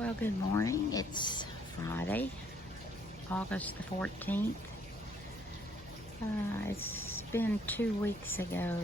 Well, good morning. It's Friday, August the 14th. It's been 2 weeks ago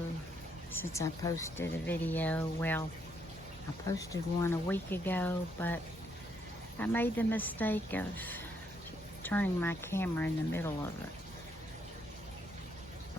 since I posted a video. Well, I posted one a week ago, but I made the mistake of turning my camera in the middle of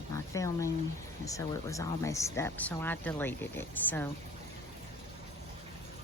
my filming, and so it was all messed up, so I deleted it. So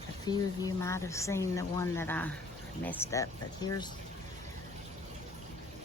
a few of you might have seen the one that I messed up, but here's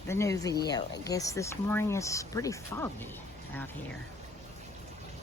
the new video. I guess this morning is pretty foggy out here.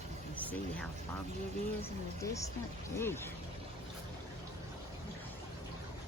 You can see how foggy it is in the distance. Eesh.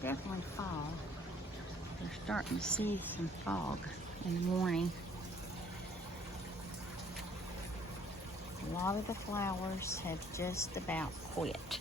Definitely fall. We're starting to see some fog in the morning. A lot of the flowers have just about quit.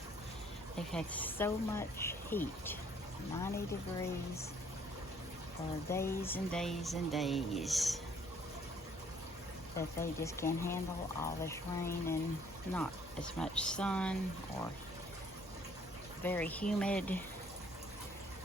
They've had so much heat, 90 degrees for days and days and days, that they just can't handle all this rain and not as much sun, or very humid.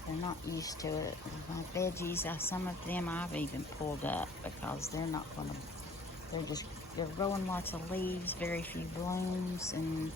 They're not used to it. My veggies, some of them I've even pulled up because they're not going to, they're growing lots of leaves, very few blooms, and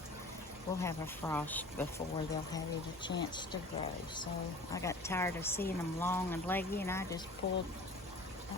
we'll have a frost before they'll have any chance to grow. So I got tired of seeing them long and leggy, and I just pulled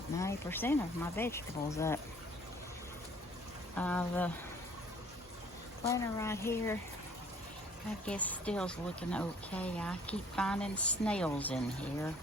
about 90% of my vegetables up. The planter right here, I guess still's looking okay. I keep finding snails in here.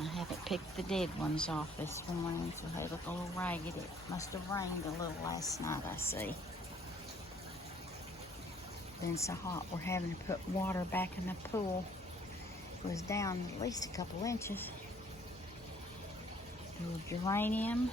I haven't picked the dead ones off this morning, so they look a little ragged. It must have rained a little last night, I see. Been so hot, we're having to put water back in the pool. It was down at least a couple inches. The geranium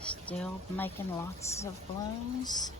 still making lots of blooms.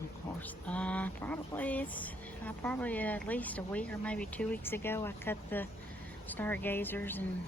Of course, probably at least a week or maybe 2 weeks ago, I cut the stargazers and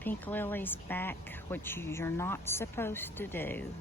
pink lilies back, which you're not supposed to do.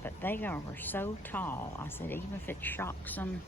But they were so tall, I said even if it shocks them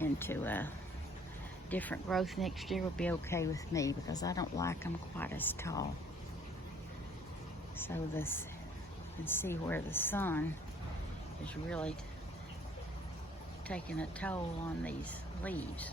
into a different growth next year, will be okay with me, because I don't like them quite as tall. So this, you can see where the sun is really taking a toll on these leaves.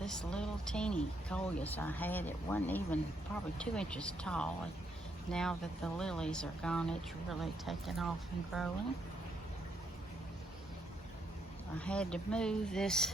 This little teeny coleus I had, it wasn't even probably 2 inches tall. Now that the lilies are gone, it's really taken off and growing. I had to move this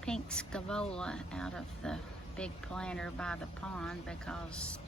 pink scaevola out of the big planter by the pond because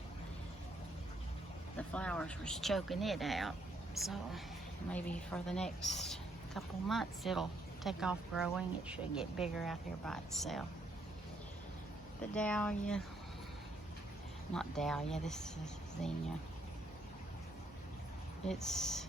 the flowers was choking it out. So maybe for the next couple months it'll take off growing. It should get bigger out here by itself. The dahlia, not dahlia, this is zinnia. It's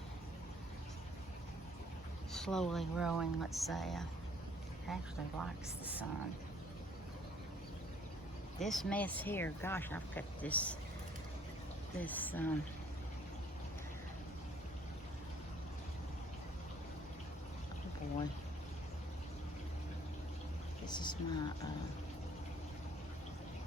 slowly growing, let's say. It actually likes the sun. This mess here, gosh, I've cut this oh boy. This is my,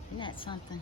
isn't that something?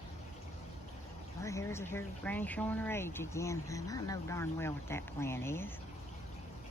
Well, here's Granny showing her age again, and I know darn well what that plant is.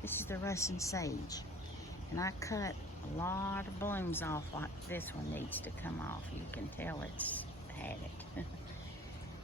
This is the Russian sage, and I cut a lot of blooms off. Like this one needs to come off. You can tell it's had it.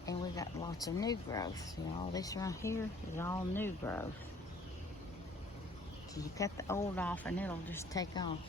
And we got lots of new growth. See, all this right here is all new growth. So you cut the old off, and it'll just take off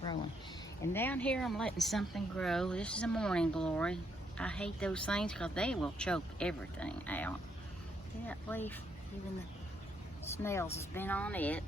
growing. And down here, I'm letting something grow. This is a morning glory. I hate those things because they will choke everything out. See that leaf? Even the snails has been on it.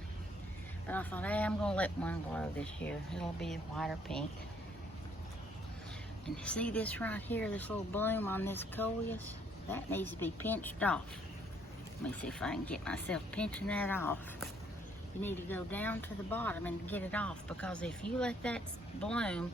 But I thought, hey, I'm going to let one grow this year. It'll be white or pink. And you see this right here, this little bloom on this coleus? That needs to be pinched off. Let me see if I can get myself pinching that off. You need to go down to the bottom and get it off, because if you let that bloom,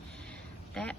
that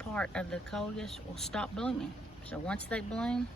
part of the coleus will stop blooming. So once they bloom,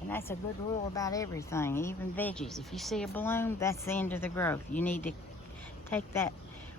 and that's a good rule about everything, even veggies. If you see a bloom, that's the end of the growth. You need to take that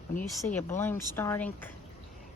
when you see a bloom starting,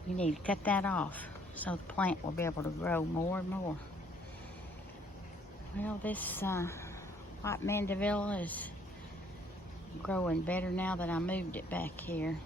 you need to cut that off so the plant will be able to grow more and more. Well, this white mandevilla is growing better now that I moved it back here.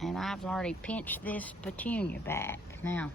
And I've already pinched this petunia back. Now,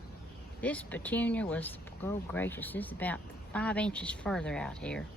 this petunia was, oh gracious, this is about 5 inches further out here.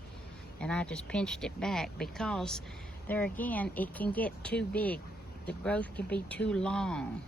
And I just pinched it back because there again, it can get too big. The growth can be too long.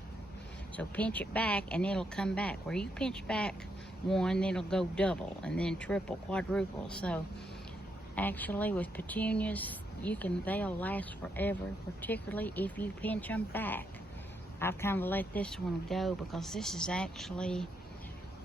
So pinch it back and it'll come back. Where you pinch back one, it'll go double and then triple, quadruple. So actually with petunias, they'll last forever, particularly if you pinch them back. I've kind of let this one go because this is actually,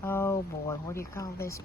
oh boy, what do you call this?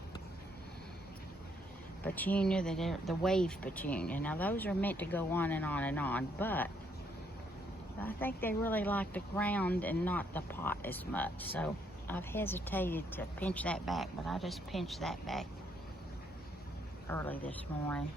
Petunia, the wave petunia. Now those are meant to go on and on and on, but I think they really like the ground and not the pot as much. So I've hesitated to pinch that back, but I just pinched that back early this morning.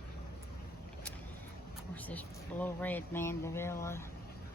Of course, this little red mandevilla,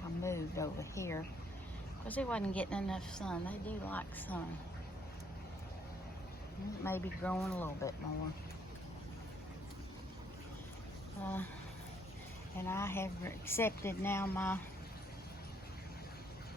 I moved over here because it wasn't getting enough sun. They do like sun. It may be growing a little bit more. And I have accepted now my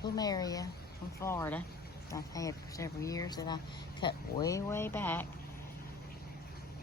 plumeria from Florida that I've had for several years that I cut way, way back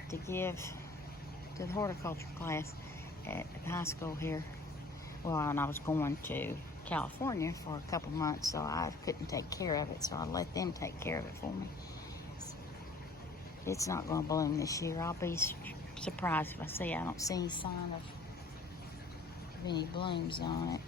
to give to the horticulture class at the high school here. Well, and I was going to California for a couple months, so I couldn't take care of it, so I let them take care of it for me. It's not going to bloom this year. I'll be surprised if I don't see any sign of any blooms on it.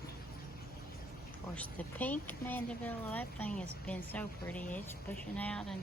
Of course, the pink mandevilla, that thing has been so pretty. It's pushing out, and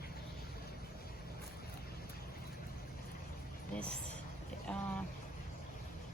this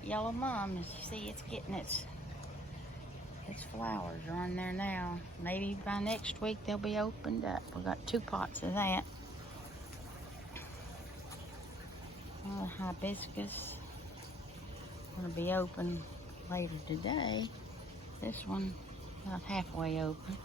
yellow mum, as you see, it's getting its flowers are on there now. Maybe by next week they'll be opened up. We've got 2 pots of that. The hibiscus going to be open later today. This one about halfway open.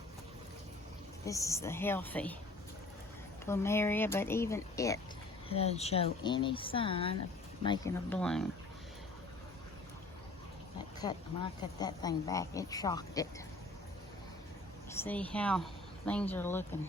This is the healthy plumeria, but even it doesn't show any sign of making a bloom. When I cut that thing back, it shocked it. See how things are looking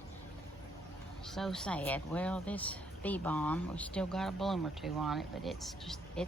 so sad. Well, this bee balm, we've still got a bloom or 2 on it, but it's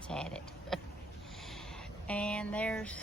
had it. And there's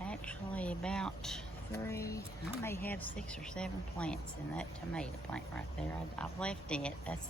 actually about 3, I may have 6 or 7 plants in that tomato plant right there. I've left it. That's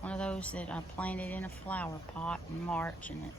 one of those that I planted in a flower pot in March, and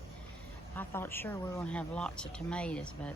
I thought sure we were going to have lots of tomatoes, but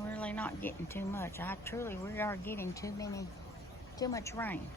we're really not getting too much. We are getting too much rain.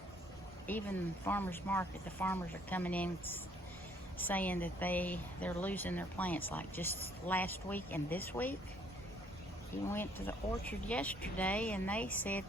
Even farmers market, the farmers are coming in saying that they're losing their plants, like just last week and this week. We went to the orchard yesterday and they said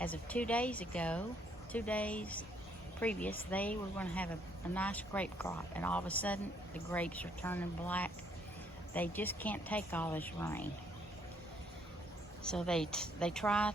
as of 2 days ago, 2 days previous, they were going to have a nice grape crop, and all of a sudden the grapes are turning black. They just can't take all this rain. So they try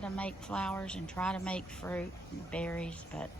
to make flowers and try to make fruit and berries, but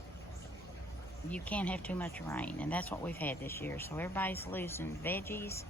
you can't have too much rain, and that's what we've had this year. So everybody's losing veggies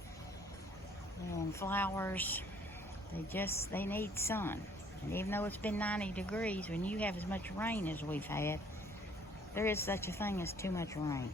and flowers. They need sun. And even though it's been 90 degrees, when you have as much rain as we've had, there is such a thing as too much rain.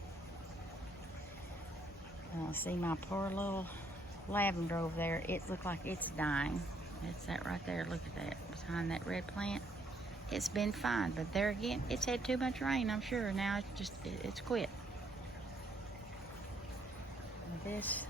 See my poor little lavender over there. It looks like it's dying. That's that right there. Look at that. Behind that red plant. It's been fine, but there again, it's had too much rain, I'm sure. Now it's quit. This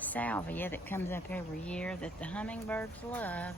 salvia that comes up every year that the hummingbirds love,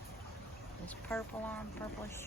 this purplish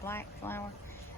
black flower,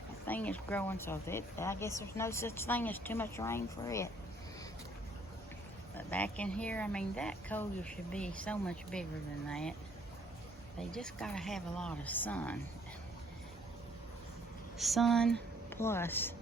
that thing is growing, so I guess there's no such thing as too much rain for it. But back in here, I mean, that coga should be so much bigger than that. They just gotta have a lot of sun. Sun plus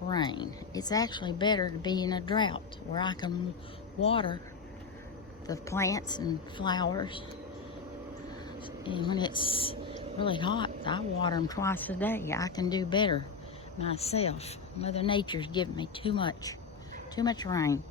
rain. It's actually better to be in a drought where I can water the plants and flowers. And when it's really hot, I water them twice a day. I can do better myself. Mother Nature's giving me too much rain.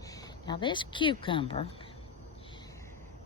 Now this cucumber,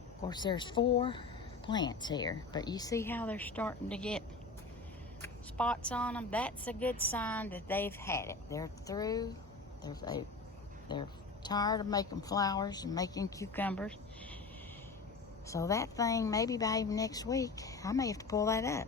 of course there's 4 plants here, but you see how they're starting to get spots on them? That's a good sign that they've had it. They're through. They're tired of making flowers and making cucumbers. So that thing, maybe by next week, I may have to pull that up.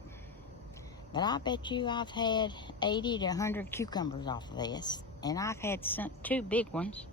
But I bet you I've had 80 to 100 cucumbers off of this. And I've had 2 big ones.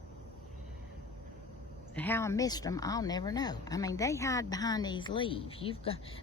How I missed them, I'll never know. I mean, they hide behind these leaves.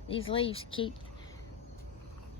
These leaves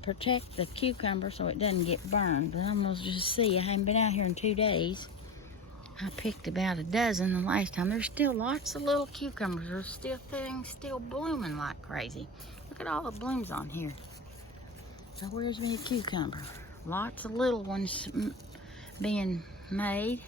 protect the cucumber so it doesn't get burned. But I'm gonna just see. I haven't been out here in 2 days. I picked about a dozen the last time. There's still lots of little cucumbers. There's still things still blooming like crazy. Look at all the blooms on here. So where's me a cucumber? Lots of little ones being made.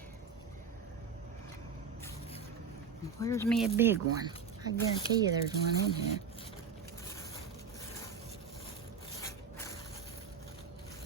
Where's me a big one? I guarantee you there's one in here.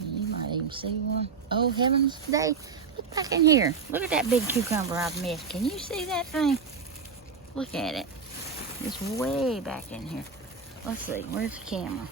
You might even see one. Oh, heavens day. Look back in here. Look at that big cucumber I've missed. Can you see that thing? Look at it. It's way back in here. Let's see. Where's the camera?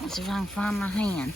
Let's see if I can find my hand.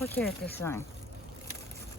Look here at this thing.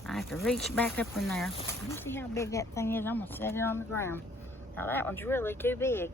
I have to reach back up in there. You see how big that thing is? I'm going to set it on the ground. Now that one's really too big.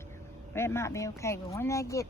But it might be okay. But when they get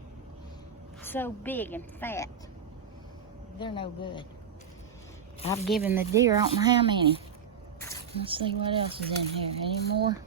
so big and fat, they're no good. I've given the deer, I don't know how many. Let's see what else is in here. Any more?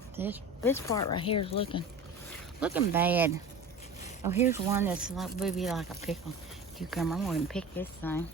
This part right here is looking bad. Oh, here's one that's like maybe like a pickle cucumber. I'm going to pick this thing.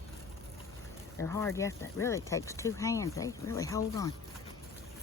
They're hard. Yes, it really takes 2 hands. They really hold on.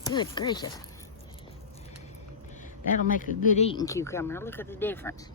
Good gracious. That'll make a good eating cucumber. Now look at the difference.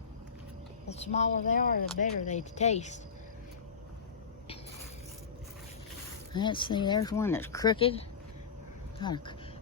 The smaller they are, the better they taste. Let's see, there's one that's crooked. Oh,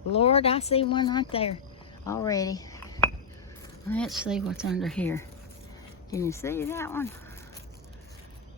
Lord, I see one right there already. Let's see what's under here. Can you see that one?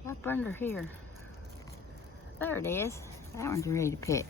Up under here. There it is. That one's ready to pick.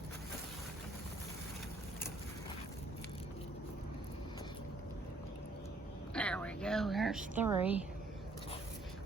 There we go. There's 3.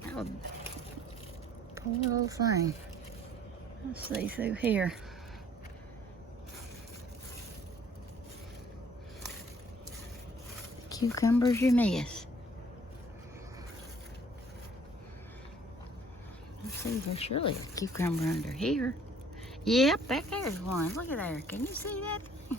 That would poor little thing. Let's see through here. Cucumbers you miss. Let's see if there's really a cucumber under here. Yep, back there's one. Look at there. Can you see that thing?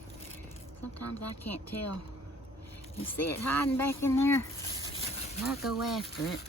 Sometimes I can't tell. You see it hiding back in there? I'll go after it.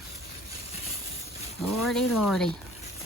Lordy, lordy.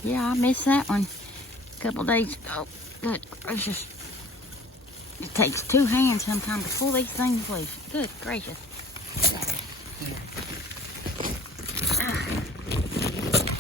Yeah, I missed that one a couple days ago. Good gracious. It takes 2 hands sometimes to pull these things loose. Good gracious.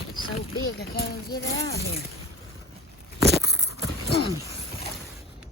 It's so big I can't even get it out of here.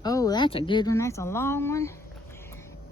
Oh, that's a good one. That's a long one.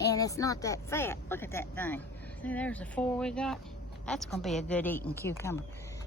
And it's not that fat. Look at that thing. See, there's the 4 we got. That's going to be a good eating cucumber.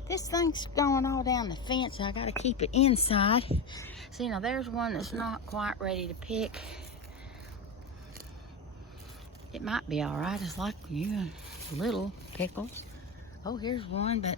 This thing's going all down the fence. So I got to keep it inside. See, now there's one that's not quite ready to pick. It might be all right. It's like little pickles. Oh, here's one, but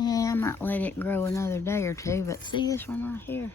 yeah, I might let it grow another day or 2. But see this one right here?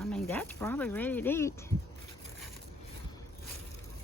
I mean, that's probably ready to eat.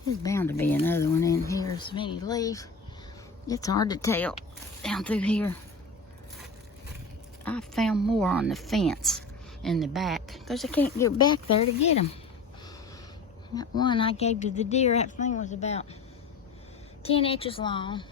There's bound to be another one in here. So many leaves. It's hard to tell down through here. I found more on the fence in the back because I can't get back there to get them. That one I gave to the deer, that thing was about 10 inches long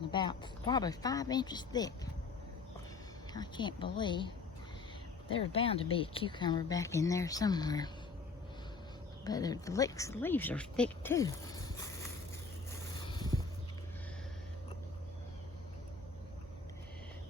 and about probably 5 inches thick. I can't believe. There's bound to be a cucumber back in there somewhere. But the leaves are thick too.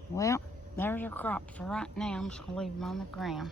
Well, there's our crop for right now. I'm just gonna leave them on the ground.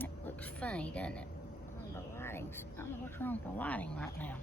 That looks funny, doesn't it? The lighting's, I don't know what's wrong with the lighting right now.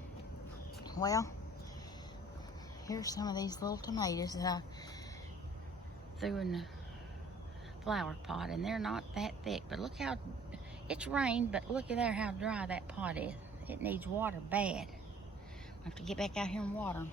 Well, here's some of these little tomatoes that I threw in the flower pot, and they're not that thick, but look how, it's rained, but look at there how dry that pot is. It needs water bad. I have to get back out here and water them.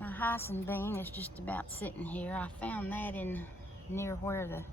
My hyson bean is just about sitting here. I found that in near where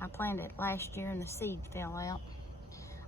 I planted it last year and the seed fell out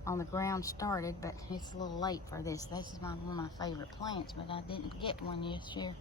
on the ground started, but it's a little late for this. This is one of my favorite plants, but I didn't get one this year.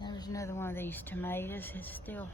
There's another one of these tomatoes. It's still,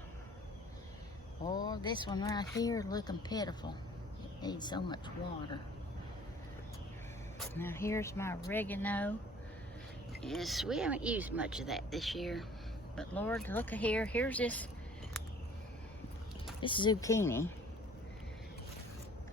oh, this one right here looking pitiful. It needs so much water. Now here's my oregano. Yes, we haven't used much of that this year, but Lord, look at here. Here's this zucchini.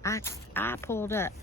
I pulled up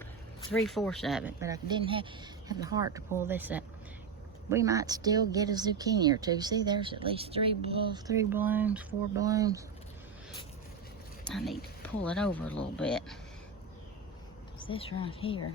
3/4 of it, but I didn't have the heart to pull this up. We might still get a zucchini or two. See, there's at least 3 blooms, 4 blooms. I need to pull it over a little bit. It's this right here.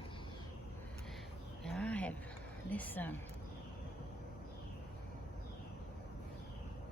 Now I have this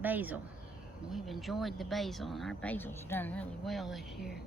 basil. We've enjoyed the basil, and our basil's done really well this year.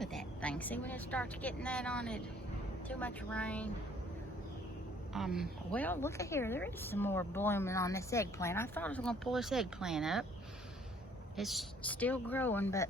Look at that thing. See when it starts getting that on it? Too much rain. Well, look at here. There is some more blooming on this eggplant. I thought I was going to pull this eggplant up. It's still growing, but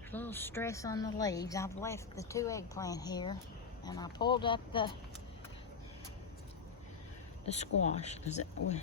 there's a little stress on the leaves. I've left the 2 eggplant here, and I pulled up the squash because we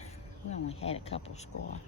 only had a couple squash.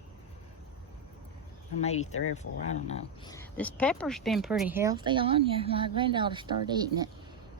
Or maybe 3 or 4, I don't know. This pepper's been pretty healthy on you. My granddaughter started eating it.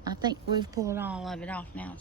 I think we've pulled all of it off now.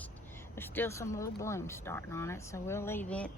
There's still some little blooms starting on it, so we'll leave it.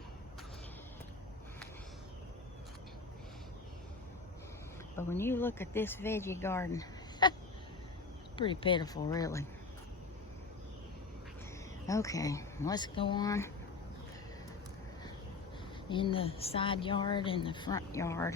But when you look at this veggie garden, it's pretty pitiful, really. Okay, let's go on in the side yard and the front yard.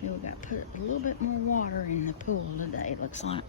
We got to put a little bit more water in the pool today, it looks like.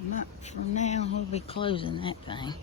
A month from now, we'll be closing that thing.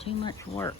Too much work.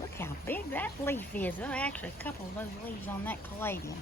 Look how big that leaf is. Oh, actually, a couple of those leaves on that caladium.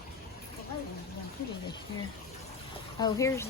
Caladium's been pretty this year. Oh, here's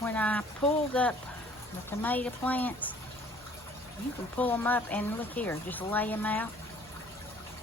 when I pulled up the tomato plants, you can pull them up and look here, just lay them out,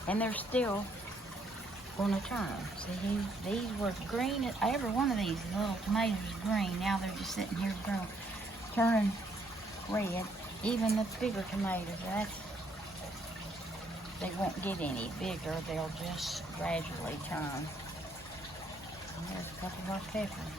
and they're still going to turn. See, these were green. Every one of these little tomatoes is green. Now they're just sitting here growing, turning red. Even the bigger tomatoes, they won't get any bigger. They'll just gradually turn. And there's a couple of our peppers,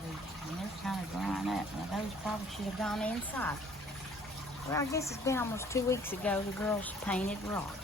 and they're kind of drying up. Now those probably should have gone inside. Well, I guess it's been almost 2 weeks ago the girls painted rocks.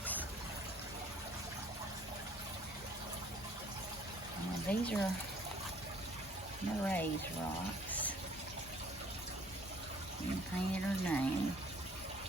And these are Marie's rocks. And painted her name.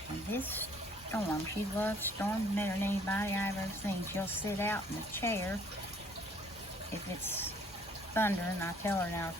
And this Storm, she loves storms better than anybody I've ever seen. She'll sit out in a chair if it's thunder, and I tell her now,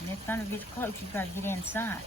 if thunder gets close, you've got to get inside.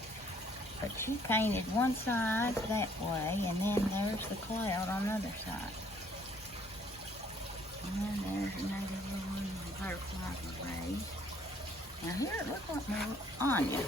But she painted one side that way, and then there's the cloud on the other side. And there's another little butterfly array. Now here it looks like my Anya.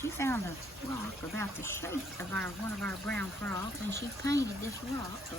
She found a rock about the shape of one of our brown frogs, and she painted this rock to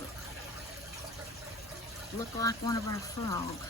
look like one of our frogs.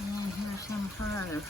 And here's some of her other.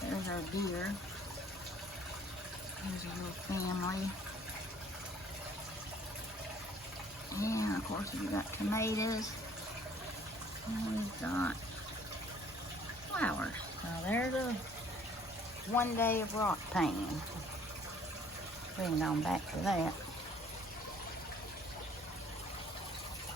There's our deer. There's a little family. And of course we've got tomatoes. And we've got flowers. Now there's a 1 day of rock painting. Bring it on back to that.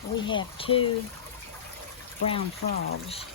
We have 2 brown frogs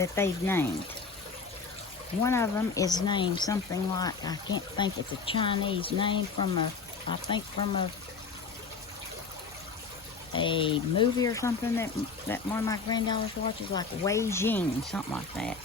that they've named. One of them is named something like, I can't think, it's a Chinese name from I think from a movie or something that one of my granddaughters watches, like Beijing, something like that.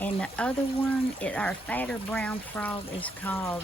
And the other one, our fatter brown frog, is called,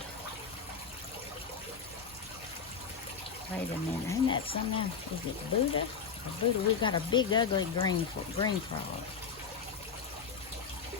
wait a minute, ain't that something, is it Buddha? Or Buddha? We got a big ugly green frog.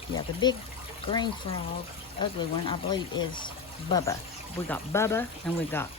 Yeah, the big green frog, ugly one, I believe is Bubba. We got Bubba, and we got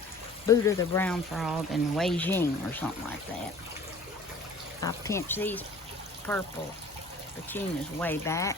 Buddha the brown frog, and Beijing or something like that. I pinched these purple petunias way back.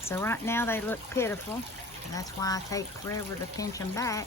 So right now they look pitiful, and that's why I take forever to pinch them back,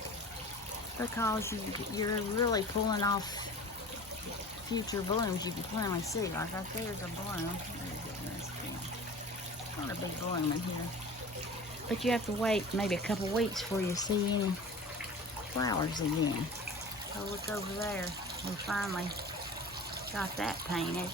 because you're really pulling off future blooms you can plainly see. Like right there's a bloom. It's going to be blooming here. But you have to wait maybe a couple weeks before you see any flowers again. So look over there. We finally got that painted.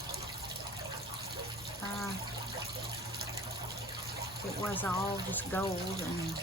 It was all just gold and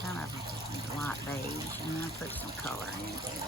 kind of light beige, and I put some color into it.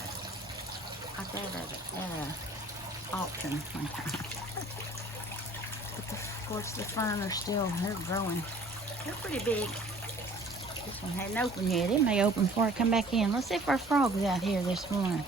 I got that at an auction one time. But of course the fern are still, they're growing. They're pretty big. This one hadn't opened yet. It may open before I come back in. Let's see if our frog's out here this morning.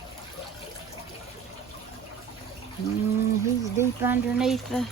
He's deep underneath the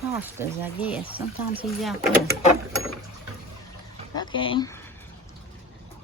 hostas, I guess. Sometimes he's out there. Okay.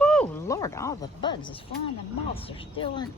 Whoo, Lord, all the bugs is flying. The moths are still in.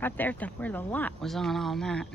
Right there at where the light was on all night.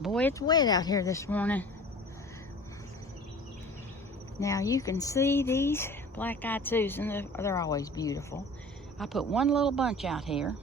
Boy, it's wet out here this morning. Now you can see these black-eyed Susan. They're always beautiful. I put one little bunch out here,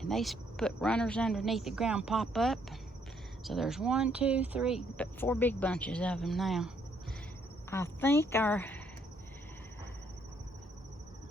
and they put runners underneath the ground, pop up. So there's 1, 2, 3, 4 big bunches of them now. I think our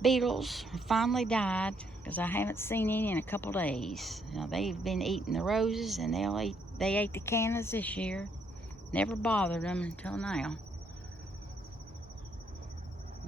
beetles finally died, because I haven't seen any in a couple days. Now they've been eating the roses, and they ate the cannas this year. Never bothered them until now.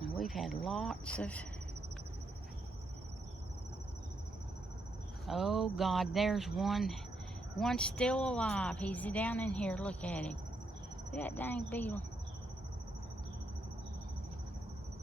And we've had lots of, oh God, there's one. One's still alive. He's down in here. Look at him. See that dang beetle?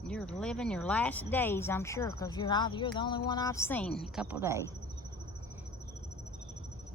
You're living your last days, I'm sure, because you're the only one I've seen in a couple days.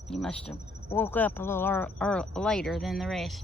You must have woke up a little later than the rest.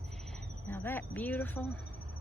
Now that beautiful,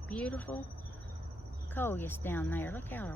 beautiful coleus down there. Look how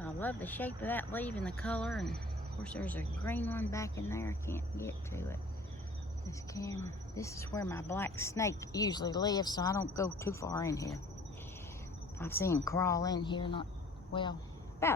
I love the shape of that leaf and the color. And of course, there's a green one back in there. I can't get to it. This camera. This is where my black snake usually lives, so I don't go too far in here. I've seen him crawl in here,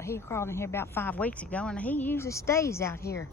he crawled in here about 5 weeks ago, and he usually stays out here.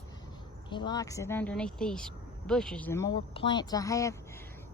He likes it underneath these bushes. The more plants I have,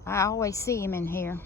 I always see him in here.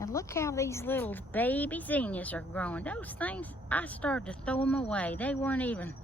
And look how these little baby zinnias are growing. Those things, I started to throw them away. They weren't even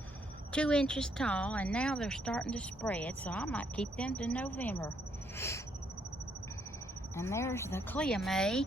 2 inches tall, and now they're starting to spread, so I might keep them to November. And there's the Cleome.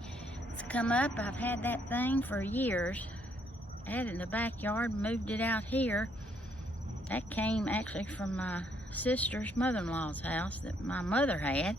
It's come up. I've had that thing for years. I had it in the backyard, moved it out here. That came actually from my sister's mother-in-law's house that my mother had,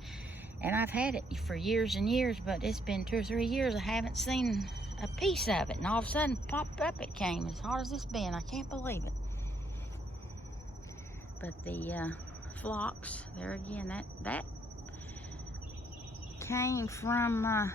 and I've had it for years and years, but it's been 2 or 3 years I haven't seen a piece of it, and all of a sudden popped up it came, as hard as it's been. I can't believe it. But the phlox, there again, that came from my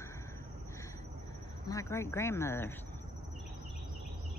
great-grandmother,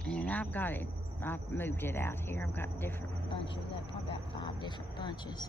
and I've moved it out here. I've got different bunches. I've probably got 5 different bunches.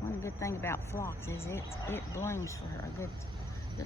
One good thing about phlox is it blooms for a good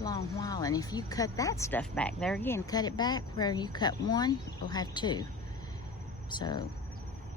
long while, and if you cut that stuff back, there again, cut it back where you cut 1, you'll have 2. So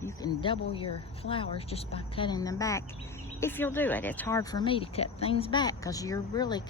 you can double your flowers just by cutting them back, if you'll do it. It's hard for me to cut things back because you're really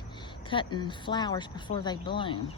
cutting flowers before they bloom.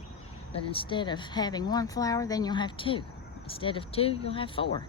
But instead of having 1 flower, then you'll have 2. Instead of 2, you'll have 4.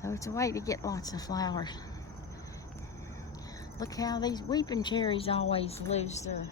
So it's a way to get lots of flowers. Look how these weeping cherries always lose their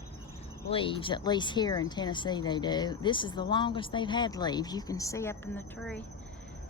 leaves, at least here in Tennessee they do. This is the longest they've had leaves. You can see up in the tree.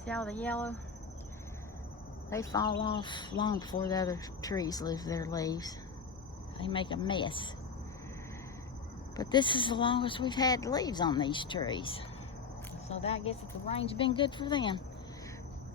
See all the yellow? They fall off long before the other trees lose their leaves. They make a mess. But this is the longest we've had leaves on these trees. So I guess the rain's been good for them.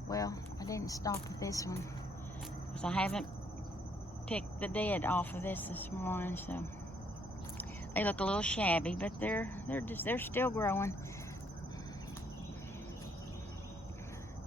Well, I didn't stop with this one because I haven't picked the dead off of this morning, so they look a little shabby, but they're still growing.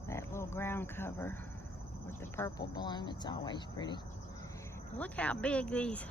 That little ground cover with the purple bloom, it's always pretty. Look how big this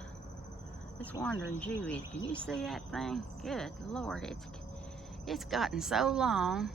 wandering Jew is. Can you see that thing? Good Lord, it's gotten so long.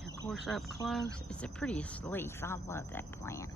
And of course, up close, it's the prettiest leaf. I love that plant.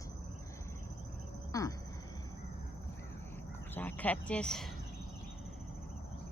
So I cut this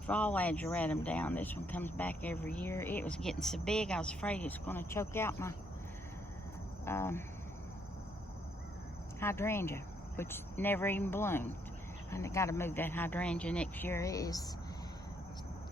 fall ageratum down. This one comes back every year. It was getting so big, I was afraid it was going to choke out my hydrangea, which never even bloomed. I got to move that hydrangea next year. It is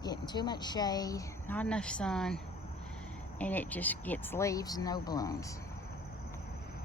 getting too much shade, not enough sun, and it just gets leaves and no blooms.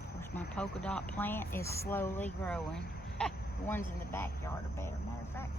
Of course, my polka dot plant is slowly growing. The ones in the backyard are better. Matter of fact,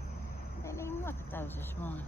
I didn't even look at those this morning.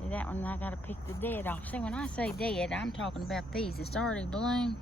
See, that one I got to pick the dead off. See, when I say dead, I'm talking about these. It's already bloomed.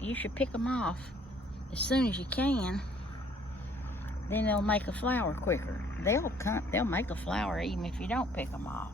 You should pick them off as soon as you can. Then they'll make a flower quicker. They'll make a flower even if you don't pick them off.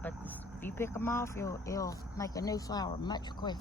But if you pick them off, it'll make a new flower much quicker.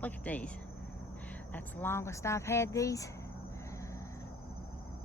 Look at these. That's the longest I've had these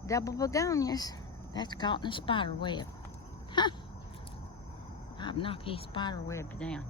double begonias. That's caught in a spider web. Huh. I've knocked these spider webs down.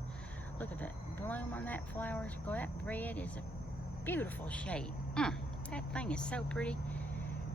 Look at that bloom on that flower. That red is a beautiful shade. That thing is so pretty.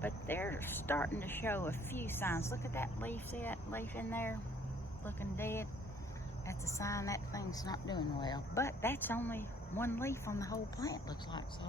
But they're starting to show a few signs. Look at that leaf. See that leaf in there looking dead? That's a sign that thing's not doing well. But that's only one leaf on the whole plant, looks like. So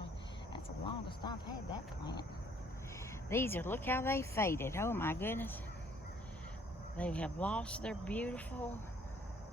that's the longest I've had that plant. These are, look how they faded. Oh my goodness. They have lost their beautiful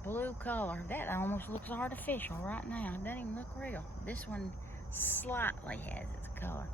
blue color. That almost looks artificial right now. It doesn't even look real. This one slightly has its color.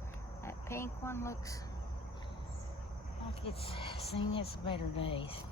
That pink one looks like it's seen its better days.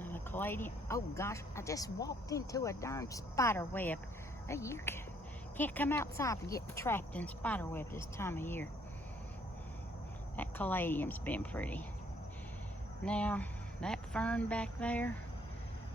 And the caladium, oh gosh, I just walked into a darn spider web. Hey, you can't come outside to get trapped in spider web this time of year. That caladium's been pretty. Now, that fern back there,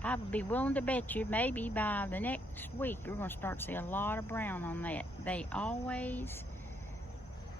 I would be willing to bet you maybe by the next week you're going to start to see a lot of brown on that. They always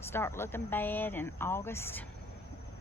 start looking bad in August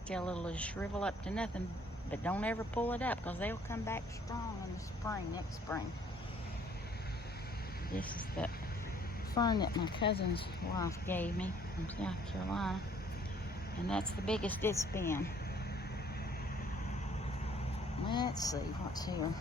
till it'll shrivel up to nothing. But don't ever pull it up because they'll come back strong in the spring, next spring. This is the fern that my cousin's wife gave me from South Carolina. And that's the biggest it's been. Let's see what's here.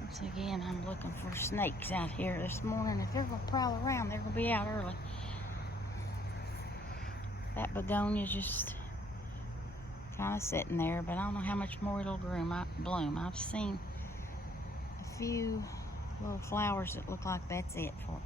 Once again, I'm looking for snakes out here this morning. If they're going to prowl around, they're going to be out early. That begonia's just kind of sitting there, but I don't know how much more it'll bloom. I've seen a few little flowers that look like that's it for it.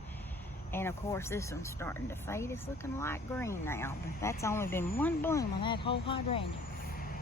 And of course, this one's starting to fade. It's looking light green now, but that's only been one bloom on that whole hydrangea.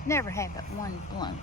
Never had but one bloom.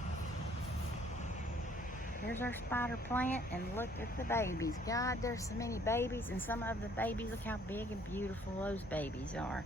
Here's our spider plant, and look at the babies. God, there's so many babies, and some of the babies, look how big and beautiful those babies are.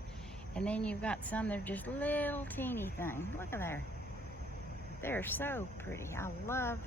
And then you've got some that are just little teeny things. Look at there. They're so pretty. I love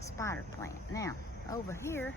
spider plant. Now, over here,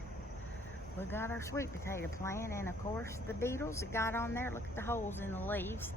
we got our sweet potato plant, and of course the beetles that got on there. Look at the holes in the leaves.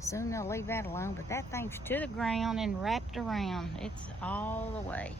Soon they'll leave that alone, but that thing's to the ground and wrapped around. It's all the way.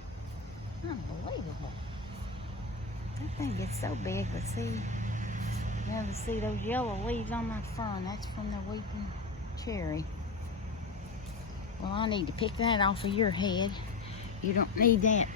Unbelievable. That thing gets so big, but see, now to see those yellow leaves on my fern, that's from the weeping cherry. Well, I need to pick that off of your head. You don't need that.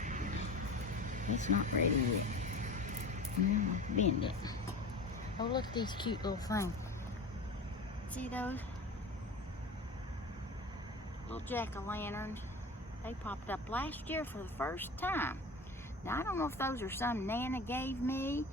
It's not ready yet. Now I'll bend it. Oh, look at these cute little things. See those? little jack-o'-lanterns. They popped up last year for the first time. Now, I don't know if those are some Nana gave me,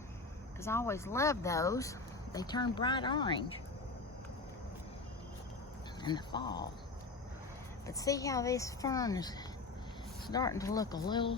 because I always loved those. They turn bright orange in the fall. But see how this fern is starting to look a little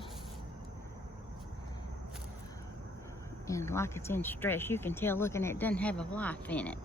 like it's in stress. You can tell looking at it, doesn't have a life in it.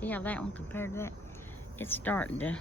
See how that one compared to that? It's starting to,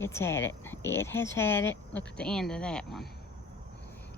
it's had it. It has had it. Look at the end of that one.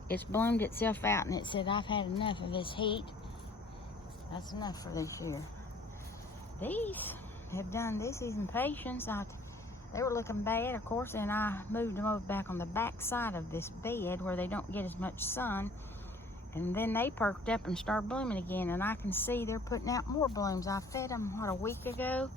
It's bloomed itself out and it said, I've had enough of this heat. That's enough for this year. These have done this in patience. They were looking bad, of course, and I moved them over back on the back side of this bed where they don't get as much sun. And then they perked up and started blooming again, and I can see they're putting out more blooms. I fed them, what, a week ago?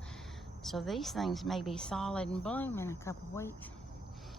So these things may be solid and bloom in a couple of weeks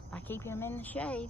if I keep them in the shade.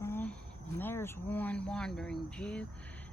Okay. And there's one wandering Jew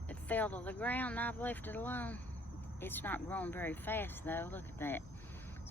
that fell to the ground, and I've left it alone. It's not growing very fast though. Look at that.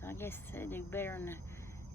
So I guess they do better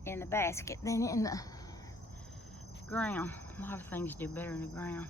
in the basket than in the ground. A lot of things do better in the ground.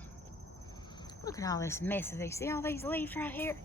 Look at all this mess of these. See all these leaves right here?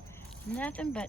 Nothing but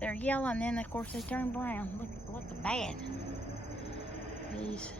they're yellow, and then of course they turn brown. Look the bad. These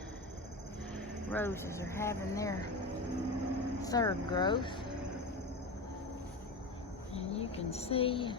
roses are having their third growth. And you can see,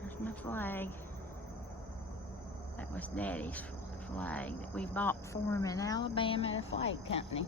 there's my flag. That was Daddy's flag that we bought for him in Alabama at a flag company.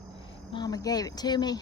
Mama gave it to me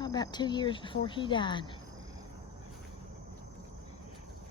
about 2 years before she died.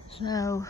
So,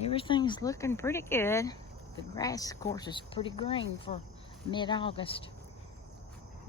everything's looking pretty good. The grass, of course, is pretty green for mid-August.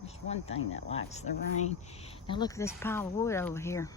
That's one thing that likes the rain. Now look at this pile of wood over here.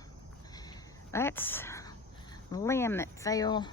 That's the limb that fell,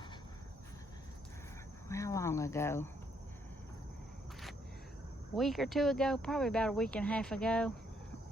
how long ago? A week or two ago, probably about a week and a half ago.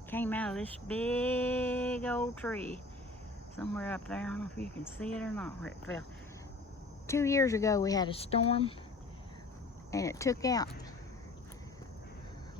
Came out of this big old tree somewhere up there. I don't know if you can see it or not where it fell. 2 years ago we had a storm and it took out,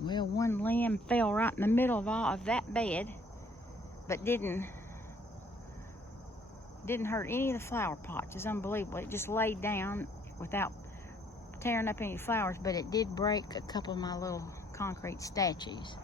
well, one limb fell right in the middle of all of that bed, but didn't hurt any of the flower pots. It's unbelievable. It just laid down without tearing up any flowers, but it did break a couple of my little concrete statues.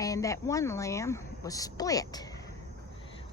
And that one limb was split.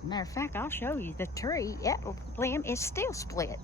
Matter of fact, I'll show you the tree. That limb is still split.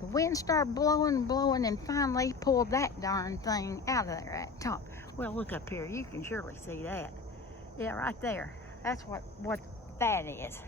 The wind started blowing, and finally pulled that darn thing out of there at the top. Well, look up here. You can surely see that. Yeah, right there. That's what that is.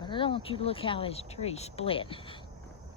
But I don't want you to look how this tree split.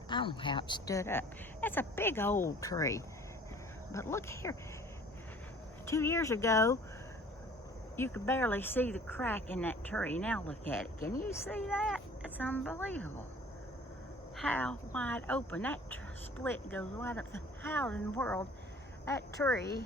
I don't know how it stood up. That's a big old tree. But look here. 2 years ago, you could barely see the crack in that tree. Now look at it. Can you see that? It's unbelievable. How wide open. That split goes wide up. How in the world that tree,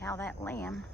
how that limb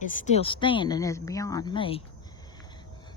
is still standing is beyond me.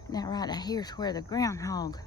Now right out here's where the groundhog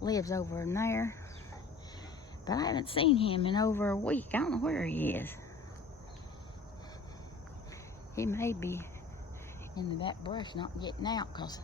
lives, over in there. But I haven't seen him in over a week. I don't know where he is. He may be into that brush not getting out, because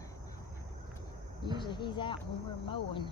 usually he's out when we're mowing.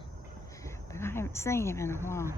But I haven't seen him in a while.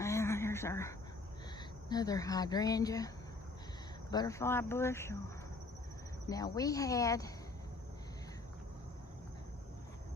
And here's another hydrangea butterfly bush. Now we had,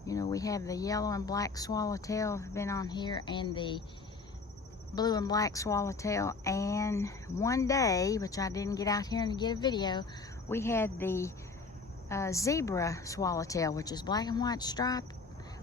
we have the yellow and black swallowtail have been on here, and the blue and black swallowtail, and one day, which I didn't get out here and get a video, we had the zebra swallowtail, which is black and white striped,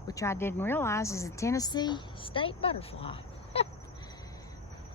which I didn't realize is a Tennessee state butterfly.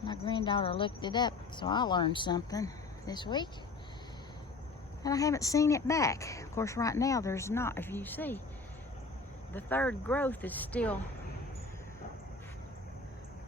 My granddaughter looked it up, so I learned something this week. And I haven't seen it back. Of course, right now there's not. If you see, the third growth is still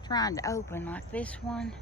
trying to open, like this one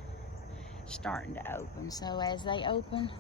starting to open. So as they open,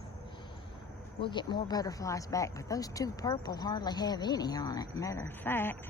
we'll get more butterflies back. But those two purple hardly have any on it. Matter of fact,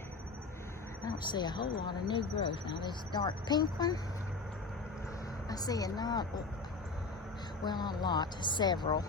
I don't see a whole lot of new growth. Now this dark pink one, I see a not, well, not a lot, several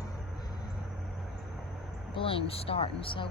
blooms starting. So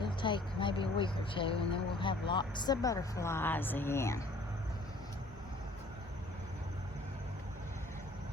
it'll take maybe a week or two, and then we'll have lots of butterflies again.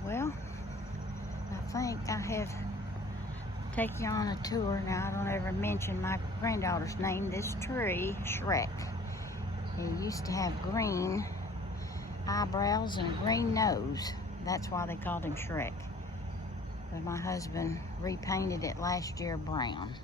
Well, I think I have taken you on a tour. Now, I don't ever mention my granddaughter's name. This tree, Shrek. He used to have green eyebrows and a green nose. That's why they called him Shrek. But my husband repainted it last year brown.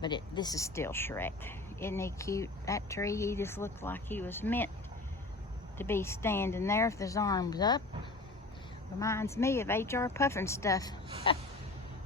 But this is still Shrek. Isn't he cute? That tree, he just looked like he was meant to be standing there with his arms up. Reminds me of H.R. Pufnstuf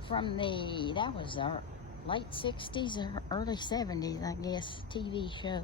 from that was the late 60s or early 70s, I guess, TV show.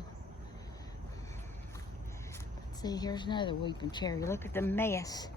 Let's see, here's another weeping cherry. Look at the mess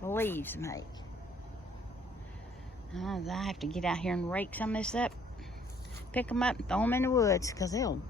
the leaves make. I have to get out here and rake some of this up, pick them up and throw them in the woods, because they'll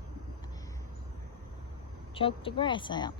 choke the grass out.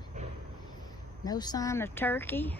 No sign of turkey.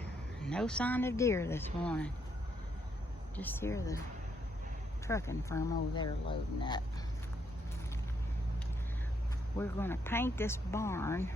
No sign of deer this morning. Just hear the trucking firm over there loading up. We're going to paint this barn.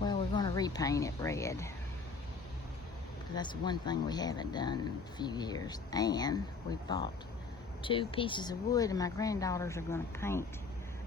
Well, we're going to repaint it red. That's one thing we haven't done in a few years. And we bought 2 pieces of wood, and my granddaughters are going to paint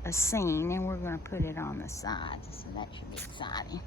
a scene, and we're going to put it on the sides. So that should be exciting.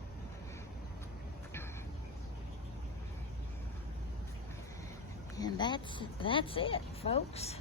And that's it, folks.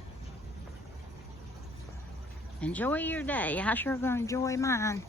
Enjoy your day. I sure gonna enjoy mine.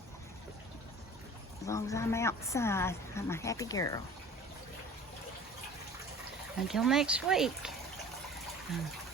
As long as I'm outside, I'm a happy girl. Until next week.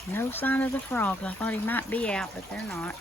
No sign of the frogs. I thought he might be out, but they're not.